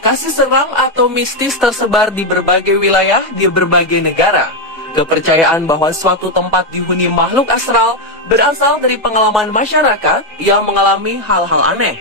Lokasi seram atau mistis tersebar di berbagai wilayah di berbagai negara. Kepercayaan bahwa suatu tempat dihuni makhluk astral berasal dari pengalaman masyarakat yang mengalami hal-hal aneh.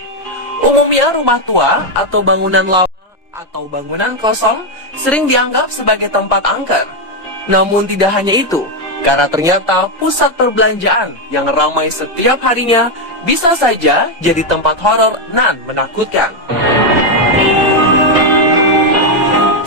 Umumnya rumah tua atau bangunan lama atau bangunan kosong sering dianggap sebagai tempat angker. Namun tidak hanya itu, karena ternyata pusat perbelanjaan yang ramai setiap harinya bisa saja jadi tempat horor nan menakutkan.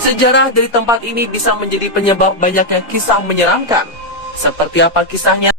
Sejarah dari tempat ini bisa menjadi penyebab banyaknya kisah menyeramkan. Seperti apa kisahnya?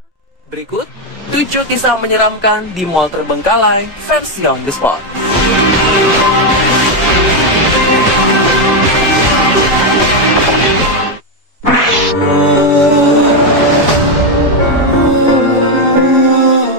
Berikut 7 kisah menyeramkan di Mall Terbengkalai versi On The Spot.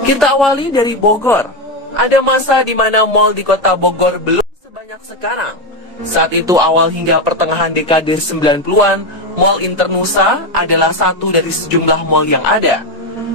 Kita awali dari Bogor. Ada masa di mana mall di kota Bogor belum sebanyak sekarang. Saat itu awal hingga pertengahan dekade 90-an, Mall Internusa adalah satu dari sejumlah mall yang ada.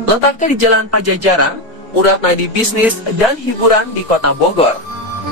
Letaknya di Jalan Pajajaran, urat nadi bisnis dan hiburan di kota Bogor.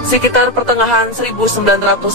Sekitar pertengahan 1996,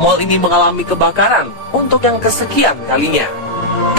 mall ini mengalami kebakaran untuk yang kesekian kalinya.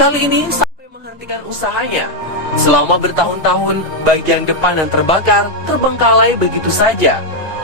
Kali ini sampai menghentikan usahanya. Selama bertahun-tahun, bagian depan yang terbakar terbengkalai begitu saja.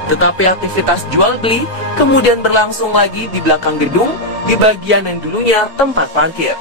Tetapi aktivitas jual beli kemudian berlangsung lagi di belakang gedung, di bagian yang dulunya tempat parkir.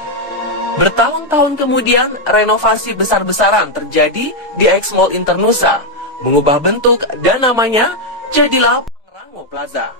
Bertahun-tahun kemudian, renovasi besar-besaran terjadi di X Mall Internusa, mengubah bentuk dan namanya jadilah Pangrango Plaza.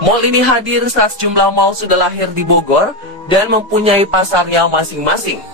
Mall ini hadir saat sejumlah mall sudah lahir di Bogor dan mempunyai pasarnya masing-masing.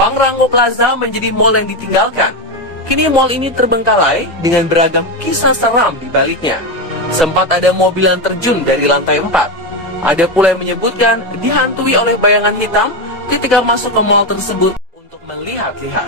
Pangrango Plaza menjadi mall yang ditinggalkan. Kini mall ini terbengkalai dengan beragam kisah seram di baliknya. Sempat ada mobil yang terjun dari lantai 4. Ada pula yang menyebutkan dihantui oleh bayangan hitam ketika masuk ke mall tersebut untuk melihat-lihat.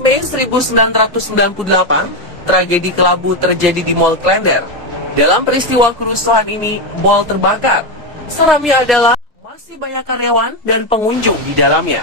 Mei 1998, tragedi kelabu terjadi di Mall Klender. Dalam peristiwa kerusuhan ini, mall terbakar. Seramnya adalah masih banyak karyawan dan pengunjung di dalamnya.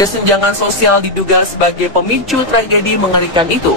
Kesenjangan sosial diduga sebagai pemicu tragedi mengerikan itu.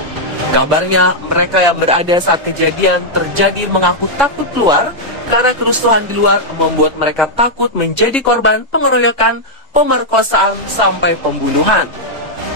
Kabarnya, mereka yang berada saat kejadian terjadi mengaku takut keluar karena kerusuhan di luar membuat mereka takut menjadi korban pengeroyokan, pemerkosaan, sampai pembunuhan.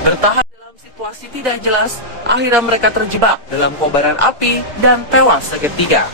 Bertahan dalam situasi tidak jelas, akhirnya mereka terjebak dalam kobaran api dan tewas seketika.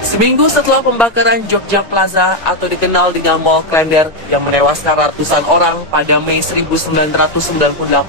Seminggu setelah pembakaran Jogja Plaza atau dikenal dengan Mall Klender yang menewaskan ratusan orang pada Mei 1998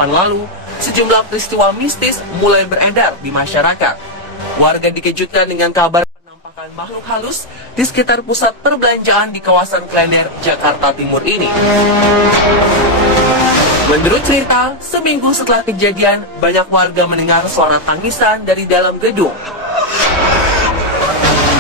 lalu, sejumlah peristiwa mistis mulai beredar di masyarakat. Warga dikejutkan dengan kabar penampakan makhluk halus di sekitar pusat perbelanjaan di kawasan Klender, Jakarta Timur ini. Menurut cerita, seminggu setelah kejadian, banyak warga mendengar suara tangisan dari dalam gedung.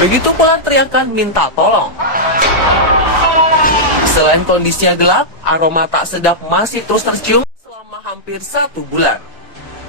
Begitu pula teriakan minta tolong. Selain kondisinya gelap, aroma tak sedap masih terus tercium selama hampir 1 bulan.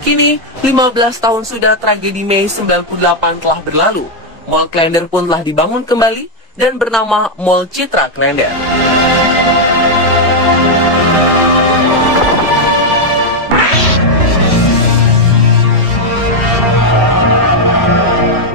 Kini, 15 tahun sudah tragedi Mei 98 telah berlalu. Mall Klender pun telah dibangun kembali dan bernama Mall Citra Klender.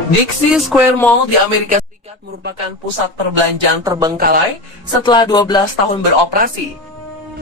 Dixie Square Mall di Amerika Serikat merupakan pusat perbelanjaan terbengkalai setelah 12 tahun beroperasi.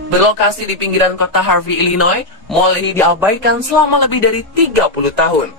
Berlokasi di pinggiran kota Harvey, Illinois, mall ini diabaikan selama lebih dari 30 tahun.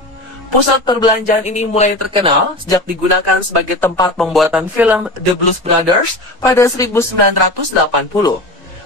Pusat perbelanjaan ini mulai terkenal sejak digunakan sebagai tempat pembuatan film The Blues Brothers pada 1980.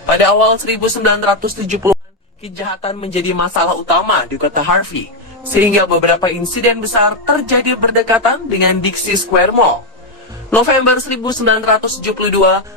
Pada awal 1970-an, kejahatan menjadi masalah utama di kota Harvey, sehingga beberapa insiden besar terjadi berdekatan dengan Dixie Square Mall. November 1972,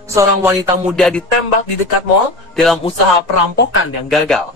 seorang wanita muda ditembak di dekat mall dalam usaha perampokan yang gagal.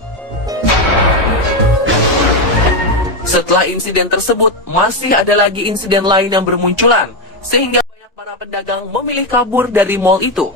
Setelah insiden tersebut, masih ada lagi insiden lain yang bermunculan, sehingga banyak para pedagang memilih kabur dari mall itu.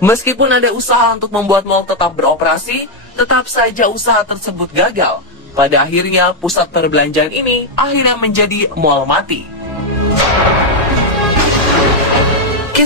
Meskipun ada usaha untuk membuat mall tetap beroperasi, tetap saja usaha tersebut gagal. Pada akhirnya, pusat perbelanjaan ini akhirnya menjadi mall mati.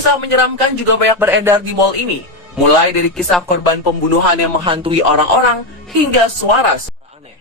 Kisah menyeramkan juga banyak beredar di mall ini, mulai dari kisah korban pembunuhan yang menghantui orang-orang hingga suara-suara aneh.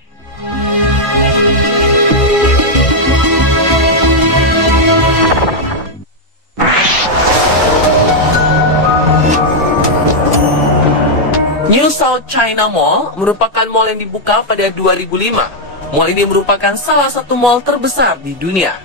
New South China Mall merupakan mall yang dibuka pada 2005. Mall ini merupakan salah satu mall terbesar di dunia.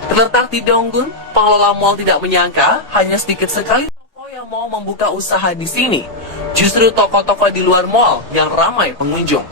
Terletak di Donggun, pengelola mall tidak menyangka hanya sedikit sekali toko yang mau membuka usaha di sini. Justru toko-toko di luar mall yang ramai pengunjung.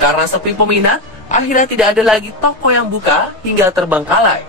Karena sepi peminat, akhirnya tidak ada lagi toko yang buka hingga terbengkalai.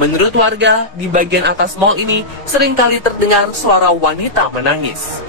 Menurut warga, di bagian atas mall ini seringkali terdengar suara wanita menangis.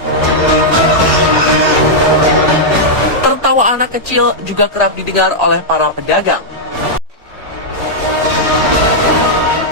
Tertawa anak kecil juga kerap didengar oleh para pedagang.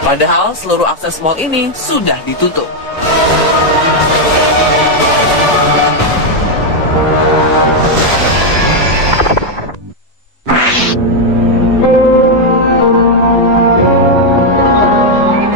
Padahal seluruh akses mall ini sudah ditutup.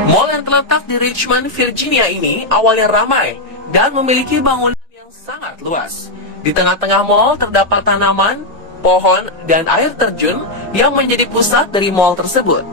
Mall yang terletak di Richmond, Virginia ini awalnya ramai dan memiliki bangunan yang sangat luas. Di tengah-tengah mall terdapat tanaman, pohon, dan air terjun yang menjadi pusat dari mall tersebut.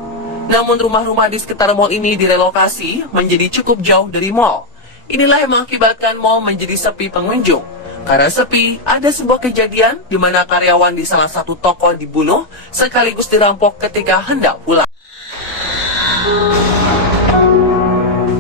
Namun rumah-rumah di sekitar mall ini direlokasi menjadi cukup jauh dari mall. Inilah yang mengakibatkan mall menjadi sepi pengunjung. Karena sepi, ada sebuah kejadian di mana karyawan di salah satu toko dibunuh sekaligus dirampok ketika hendak pulang.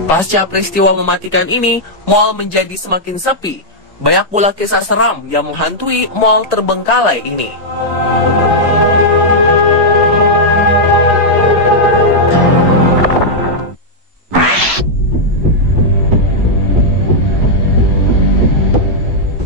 Pasca peristiwa mematikan ini, mall menjadi semakin sepi. Banyak pula kisah seram yang menghantui mall terbengkalai ini.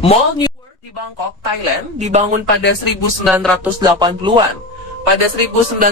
Mall New World di Bangkok, Thailand dibangun pada 1980-an. Pada 1997,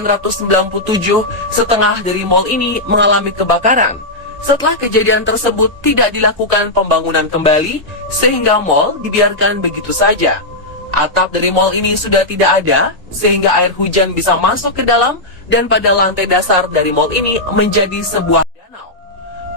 setengah dari mall ini mengalami kebakaran. Setelah kejadian tersebut tidak dilakukan pembangunan kembali, sehingga mall dibiarkan begitu saja. Atap dari mall ini sudah tidak ada, sehingga air hujan bisa masuk ke dalam, dan pada lantai dasar dari mall ini menjadi sebuah danau.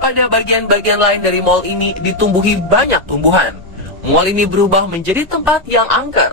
Pada bagian-bagian lain dari mall ini ditumbuhi banyak tumbuhan. Mall ini berubah menjadi tempat yang angker.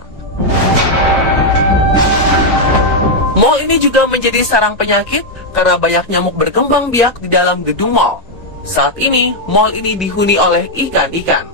Mall ini juga menjadi sarang penyakit karena banyak nyamuk berkembang biak di dalam gedung mall. Saat ini, mall ini dihuni oleh ikan-ikan.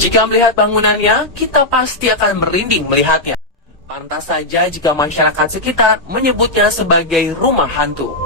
Jika melihat bangunannya, kita pasti akan merinding melihatnya. Pantas saja jika masyarakat sekitar menyebutnya sebagai rumah hantu.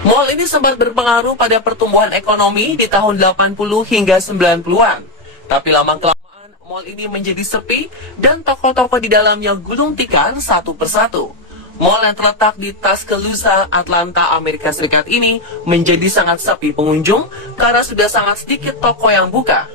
Mall ini sempat berpengaruh pada pertumbuhan ekonomi di tahun 80 hingga 90-an. Tapi lama-kelamaan, mall ini menjadi sepi dan toko-toko di dalamnya gulung tikar satu persatu. Mall yang terletak di Tuscaloosa, Atlanta, Amerika Serikat ini menjadi sangat sepi pengunjung karena sudah sangat sedikit toko yang buka.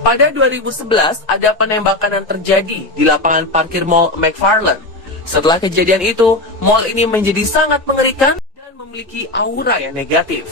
Pada 2011, ada penembakan yang terjadi di lapangan parkir Mall McFarland. Setelah kejadian itu, mall ini menjadi sangat mengerikan memiliki aura yang negatif.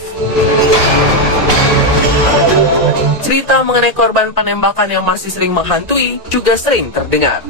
Cerita mengenai korban penembakan yang masih sering menghantui juga sering terdengar.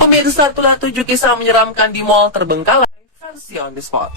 Pemirsa, itulah 7 kisah menyeramkan di mall terbengkalai versi on the spot.